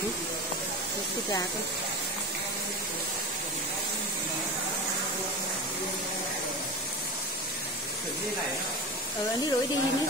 cứ ra cái anh đi lối đi nhé.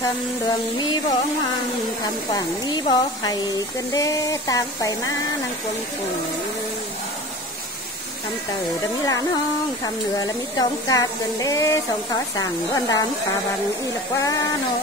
Thầm đường mi bỏ hoàng thầm quảng mi bỏ thầy cơn đê tam phải má năng quân phủ thầm tử đâm mi lan hong thầm nửa là mi trống cát cơn đê sống khó sảng đoan đám phà bằng y là quá nô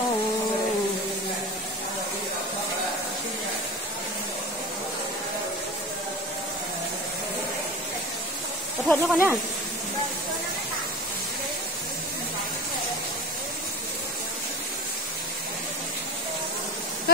có thật nữa con nhá.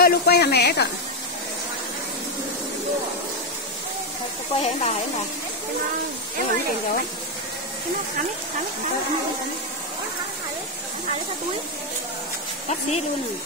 Lúc quay hả mẹ cả quay hả bà em không tiền rồi cái nó thắm thả ra túi bác sĩ luôn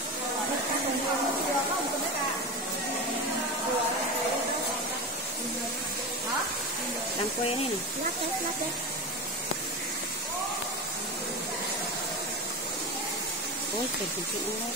đang quay này lát đấy ôi phải chịu đấy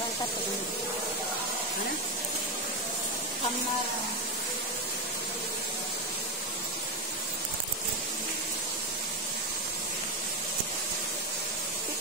nó tắt rồi hả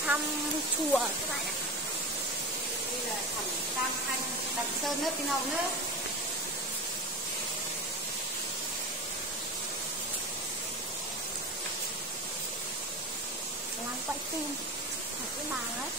thăm chùa các bạn ạ. Đây là thẩm Tam Anh Đặng Sơn nước cái nào nữa làm quay phim cái bà ấy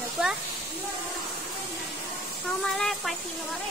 được quá không mà lại quay phim nó đây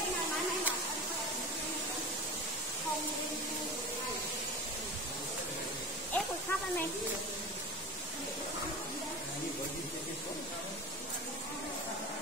em cũng khóc anh này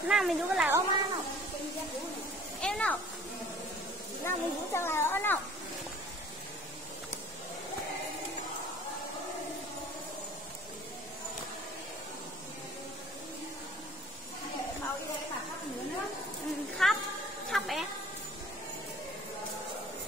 nào mìnhดูcái là ôm ăn nào em nào nào mình cũng chẳng là ôm nào khắp em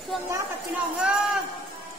thương quá thật chị nào ngơ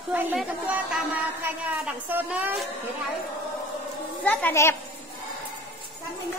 thương bé chúng ta làm thành Đặng Sơn đó rất là đẹp dàn hình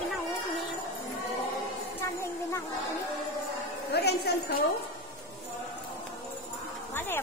cái nào nữa thì dàn hình cái nào nữa với anh sân khấu quá đẹp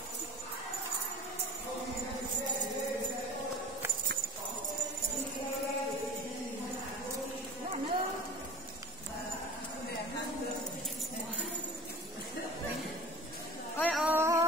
ôi ôi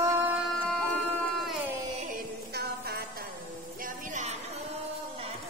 hình to phà tần nhờ mi là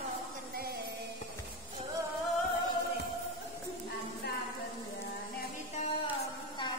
hông cần đề ôi ăn ra cơn nè mi tơ ta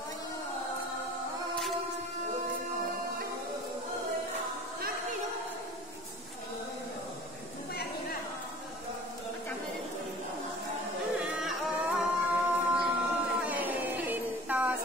ôi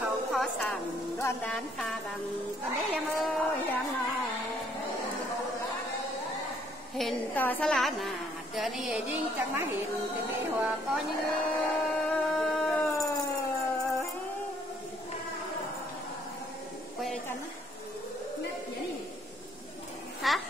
sống khó sảng đoan đán pha bằng con đấy em ơi em nào hình to xa lá nà tựa đi dinh chẳng má hình tựa đi hòa có như quay đây chắn á hả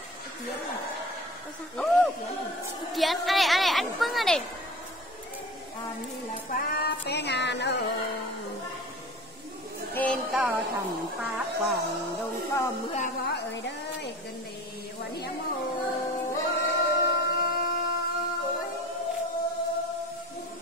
kiến anh này ăn phưng ở đây như là quá bé ngàn ơi nên to thầm phá quảng đông có mưa gió ơi đấy cần đi quan hiếm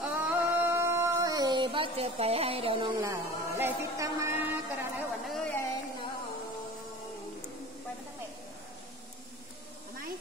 ôi bác chưa tay hay đâu nông là lại thích cam ma cái đó lấy quần ơi em quay bên tắc mẹ máy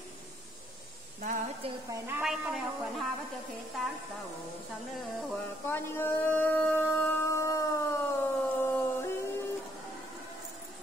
đó chưa phải ná quay con đeo quần ha bác chưa khi tán tàu sang nữa hòa có những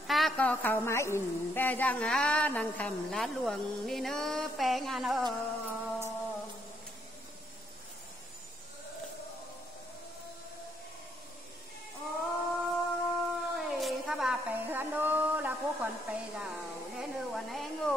ha có khẩu máy in bé giang á đang thầm lá luồng đi nữa bé ngàn ơi ôi các bà phải hân đô là cô còn phải rào nên nữ còn anh ơi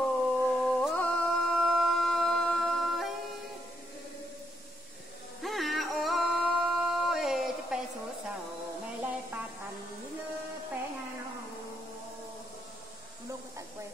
ha ôi chứ phải số sầu mày lấy ba thành nữa bé ngàn cái tận quay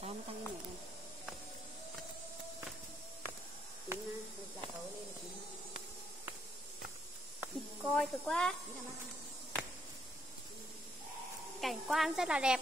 tám tăng nhẹ coi cực quá, cảnh quan rất là đẹp.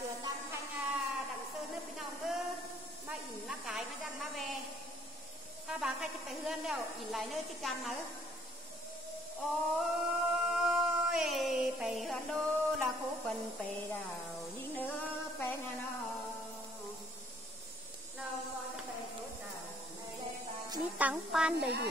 Cửa tăng thanh đằng sơn nước bên trong cơ mà ỉn lá cái nó răng nó về hai bà khai chụp cái hương đâu ỉn lại nơi chụp chăn nữa ôi phải hương đô là phố quần phải đào những nữa phải nghe nó đi tắng quan đầy đủ.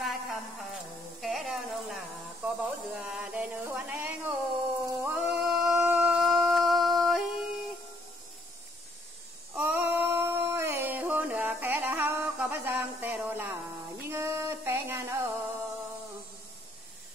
Ba thầm thờ kẻ đâu nông là có bố dừa để nữ hoan em ôi ôi hôn nửa kẻ đã hao có bắt giang tê đồ là những ơi bé ngàn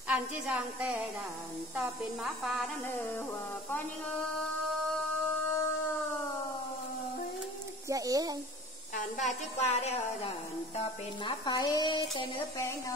anh chỉ giang tê đàn ta pin má pha nó nửa hòa có những ơi dễ hay anh ba chiếc qua đeo đàn ta pin má phai tên nước bé ngô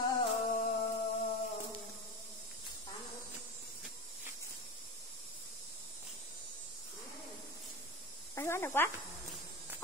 phải hơn được quá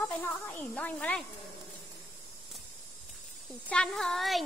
phải họ ỉn nói vào đây ỉn chăn hơi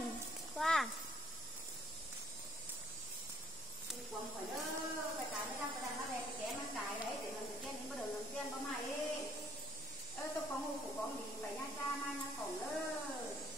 qua quăng phải đó phải cài nó đang nó về kẻ nó cài đấy để mình trên những cái đường lần trên có mày tôi có ngu của con đi phải nha cha mai nha khổng ơi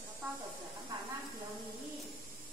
nó to rồi sửa tấm bản mang chiều nhỉ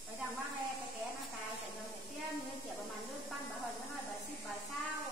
phải rằng mang đây cái kẻ nó cài chạy đường để tiên nên kiểu mà nước pan bảo hồi nó nói bài ship bài sao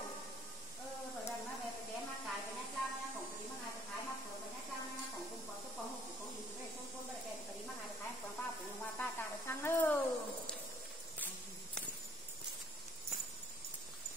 phải rằng mang đây cái kẻ nó cài phải nha cha nha khổng đi mang ai phải thái mắc rồi phải nha cha nha khổng cũng có tôi có ngu của con đi cái xôn xôn cái phải đi mang ai thái quảng bao của ngoài ta cài được sang nữa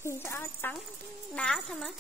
thì sao trắng đá thôi mà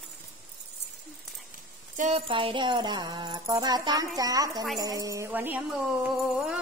chớ phải đeo đà có ba tám cha cần đầy uốn hiếm ôi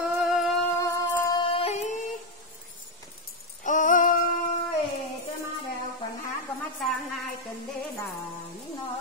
ôi chớ mà đeo quần hát có mắt sang hai cần đế đà những nó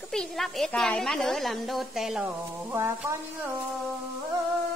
cứ bị lắp ít cài má nữa làm đốt tè lổ hòa con ơi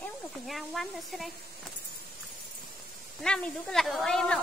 em được nhà quan thôi đây nam mình đúng cái lại của em đâu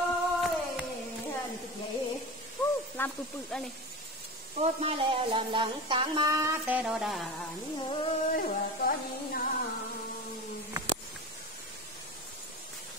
làm bự bự đây này ốt mai lẹ làm đắng sáng ma tê đồ đà những ơi hòa có những nó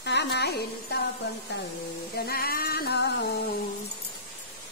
há má hình to phương tử cho nó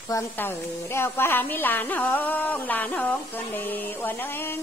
phương tử đeo qua mi làn hông cơn đi uốn ơi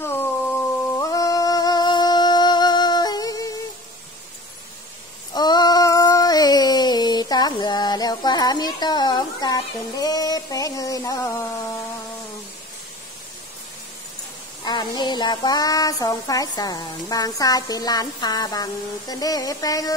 ôi ta ngờ leo qua mi tông cát từng đế bé người nó anh nghĩ là quá sông phái sảng bằng sai tiền lán phà bằng từng đế bé người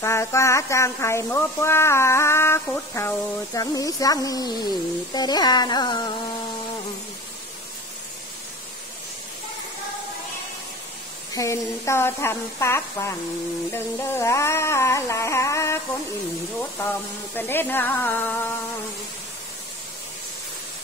phải qua trang thầy mô qua khút thầu chẳng nghĩ sáng nghĩ tê đế hà nó hình to thầm phát vàng đừng đưa lại há con ỉn rú tòm cần đến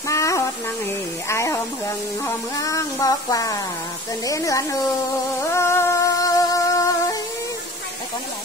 má hốt năng hì ai hôm hương bỏ qua cần đến nữa ơi đây con lại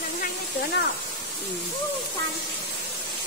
năng hăng cái cửa nó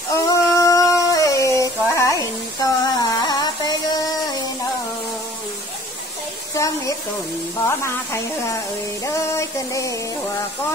ôi có hai hình to bé ơi nó trong ít tuần bỏ ma thầy ơi đời tên đi hòa có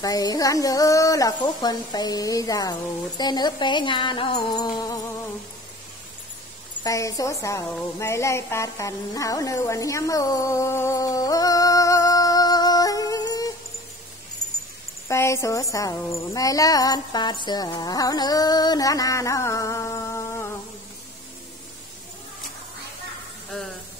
phải hơn nữa là phúc phần phải giàu tên nước bé nhà nó phải số sầu mày lấy bát cần háo nữ anh hiếm ơi phải số sầu mày lên bát sữa háo nữ nữa nà nó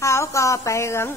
háo có phải gắng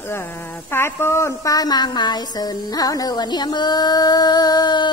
phải bôn phải mang mài sườn háo nữ anh hiếm ơi